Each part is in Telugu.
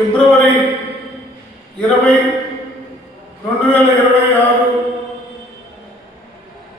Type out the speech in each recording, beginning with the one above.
ఫిబ్రవరి 20, 2026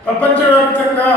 ప్రపంచవ్యాప్తంగా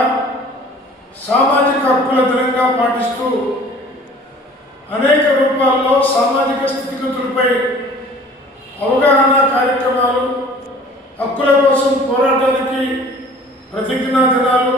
సామాజిక హక్కుల దినంగా పాటిస్తూ అనేక రూపాల్లో సామాజిక స్థితిగతులపై అవగాహన కార్యక్రమాలు, హక్కుల కోసం పోరాటానికి ప్రతిజ్ఞా దినాలు,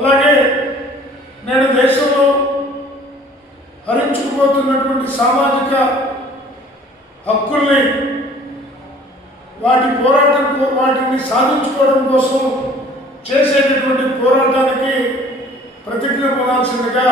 అలాగే నేడు దేశంలో హరించుకుపోతున్నటువంటి సామాజిక హక్కుల్ని వాటిని సాధించుకోవడం కోసం చేసేటటువంటి పోరాటానికి ప్రతిజ్ఞ పొందాల్సిందిగా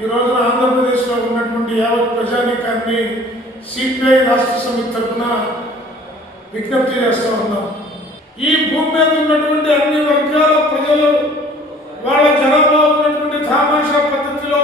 ఈ రోజున ఆంధ్రప్రదేశ్లో ఉన్నటువంటి యావత్ ప్రజానీకాన్ని సిపిఐ రాష్ట్ర సమితి తరఫున విజ్ఞప్తి చేస్తూ ఉన్నాం. ఈ భూమి మీద ఉన్నటువంటి అన్ని వర్గాల ప్రజలు వాళ్ళ జనాభా ఉన్నటువంటి తామాషా పద్ధతిలో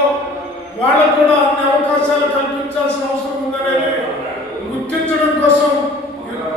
వాళ్ళకు కూడా అన్ని అవకాశాలు కల్పించాల్సిన అవసరం ఉందనేది గుర్తించడం కోసం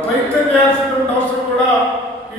ప్రయత్నం చేయాల్సినటువంటి అవసరం కూడా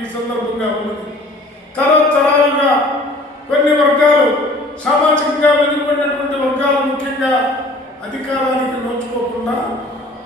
ఈ సందర్భంగా ఉన్నది. తరతరాలుగా కొన్ని వర్గాలు, సామాజికంగా వెనుకబడినటువంటి వర్గాలు ముఖ్యంగా అధికారానికి నోచుకోకుండా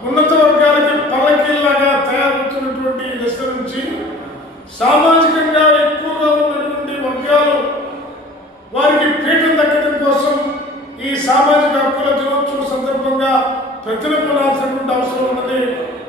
ఉన్నత వర్గాలకి పల్లకీల్లాగా తయారవుతున్నటువంటి దశ నుంచి సామాజికంగా ఎక్కువగా ఉన్నటువంటి వర్గాలు వారికి పీఠం దక్కడం కోసం ఈ సామాజిక హక్కుల దినోత్సవం సందర్భంగా ప్రతిన పొందాల్సినటువంటి అవసరం ఉన్నది.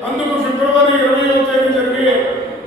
అందుకు ఫిబ్రవరి 20వ తేదీ జరిగే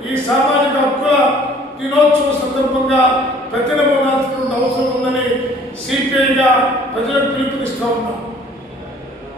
ఈ సామాజిక హక్కుల దినోత్సవం సందర్భంగా ప్రతిన